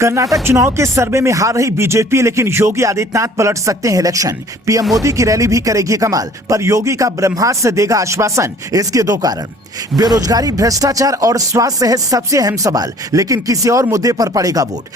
कर्नाटक चुनाव के सर्वे में हार रही बीजेपी, लेकिन योगी आदित्यनाथ पलट सकते हैं इलेक्शन। पीएम मोदी की रैली भी करेगी कमाल, पर योगी का ब्रह्मास्त्र देगा आश्वासन। इसके दो कारण, बेरोजगारी, भ्रष्टाचार और स्वास्थ्य है सबसे अहम सवाल, लेकिन किसी और मुद्दे पर पड़ेगा वोट।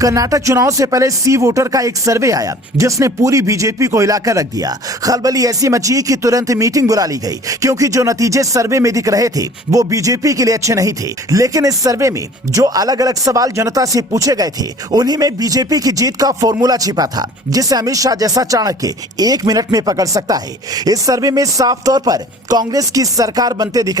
कर्नाटक चुनाव से पहले सी वोटर का एक सर्वे आया जिसने पूरी बीजेपी को हिलाकर रख दिया। खलबली ऐसी मची कि तुरंत मीटिंग बुला ली गई, क्योंकि जो नतीजे सर्वे में दिख रहे थे वो बीजेपी के लिए अच्छे नहीं थे। लेकिन इस सर्वे में जो अलग अलग सवाल जनता से पूछे गए थे, उन्हीं में बीजेपी की जीत का फॉर्मूला छिपा था, जिसे अमित शाह जैसा चाणक्य 1 मिनट में पकड़ सकता है। इस सर्वे में साफ तौर पर कांग्रेस की सरकार बनते दिख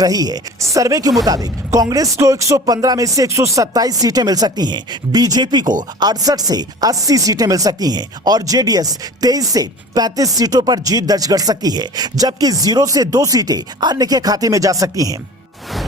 रही है। सर्वे के मुताबिक कांग्रेस को 115 में से 127 सीटें मिल सकती हैं, बीजेपी को 68 से 80 सीटें मिल सकती हैं और जेडीएस 23 से 35 सीटों पर जीत दर्ज कर सकती है, जबकि 0 से 2 सीटें अन्य के खाते में जा सकती हैं।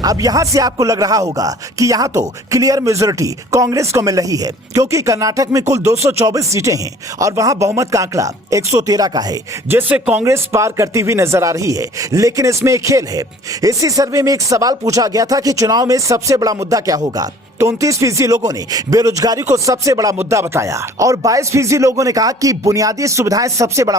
अब यहां से आपको लग रहा होगा कि यहां तो क्लियर मेजोरिटी कांग्रेस को मिल रही है, क्योंकि कर्नाटक में कुल 224 सीटें हैं और वहां बहुमत का आंकड़ा 113 का है, जिससे कांग्रेस पार करती हुई नजर आ रही है। लेकिन इसमें एक खेल है। इसी सर्वे में एक सवाल पूछा गया था कि चुनाव में सबसे बड़ा मुद्दा क्या होगा, तो 29% लोगों ने बेरोजगारी को सबसे बड़ा मुद्दा बताया और 22% लोगों ने कहा कि बुनियादी सुविधाएं सबसे बड़ा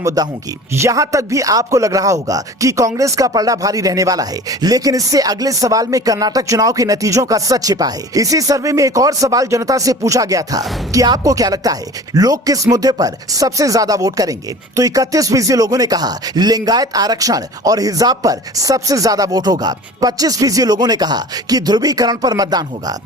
मुद्दा होंगी। यहां तक भी आपको लग रहा होगा कि कांग्रेस का पलड़ा भारी रहने वाला है, लेकिन इससे अगले सवाल में कर्नाटक चुनाव के नतीजों का सच छिपा है। इसी सर्वे में एक और सवाल जनता से पूछा गया था कि आपको क्या लगता है लोग किस मुद्दे पर सबसे ज्यादा वोट करेंगे, तो 31% लोगों ने कहा लिंगायत आरक्षण और हिजाब पर सबसे ज्यादा वोट होगा। 25% लोगों ने कहा कि ध्रुवीकरण पर मतदान होगा।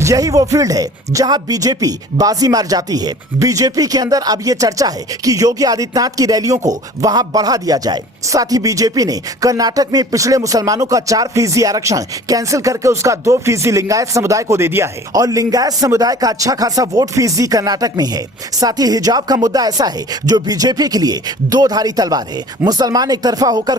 यही वो फील्ड है जहां बीजेपी बाजी मार जाती है। बीजेपी के अंदर अब यह चर्चा है कि योगी आदित्यनाथ की रैलियों को वहां बढ़ा दिया जाए। साथ ही बीजेपी ने कर्नाटक में पिछड़े मुसलमानों का 4% आरक्षण कैंसिल करके उसका 2% लिंगायत समुदाय को दे दिया है और लिंगायत समुदाय का अच्छा खासा वोट फीसदी कर्नाटक में है। साथ ही हिजाब का मुद्दा ऐसा है जो बीजेपी के लिए दो धारी तलवार है। मुसलमान एक तरफा होकर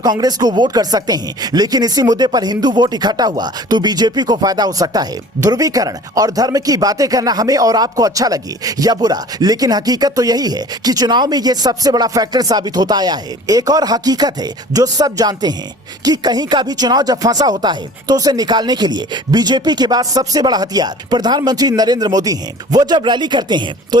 कांग्रेस को वोट कर सकते हैं, लेकिन इसी मुद्दे पर हिंदू वोट इकट्ठा हुआ तो बीजेपी को फायदा हो सकता है। ध्रुवीकरण और धर्म की बातें करना हमें और आपको अच्छा लगे या बुरा, लेकिन हकीकत तो यही है कि चुनाव में यह सबसे बड़ा फैक्टर साबित होता आया है। एक और हकीकत है जो सब जानते हैं कि कहीं का भी चुनाव जब फंसा होता है तो उसे निकालने के लिए बीजेपी के पास सबसे बड़ा हथियार प्रधानमंत्री नरेंद्र मोदी हैं। वो जब रैली करते हैं तो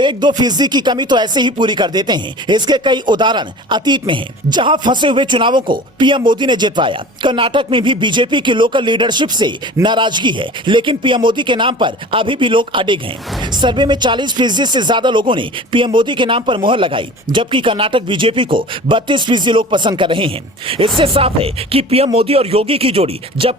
1-2% की कमी तो ऐसे ही पूरी कर देते हैं। इसके कई उदाहरण अतीत में हैं, जहां फंसे हुए चुनावों को पीएम मोदी ने जितवाया। कर्नाटक में भी बीजेपी की लोकल लीडरशिप से नाराजगी है, लेकिन पीएम मोदी के नाम पर अभी भी लोग अडिग हैं। सर्वे में 40% से ज्यादा लोगों ने पीएम मोदी के नाम पर मुहर लगाई, जबकि कर्नाटक बीजेपी को 32% लोग पसंद कर रहे हैं। इससे साफ है कि पीएम मोदी और योगी की जोड़ी जब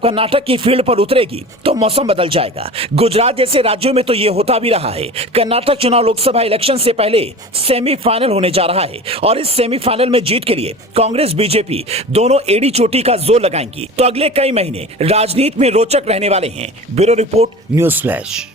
कर्नाटक की फील्ड पर उतरेगी तो मौसम बदल जाएगा। गुजरात जैसे राज्यों में तो ये होता भी रहा है। कर्नाटक चुनाव लोकसभा इलेक्शन से पहले सेमीफाइनल होने जा रहा है और इस सेमीफाइनल में जीत के लिए कांग्रेस बीजेपी दोनों एड़ी चोटी का जोर लगाएंगी। तो अगले कई महीने राजनीति में रोचक रहने वाले हैं। Bureau report, news flash.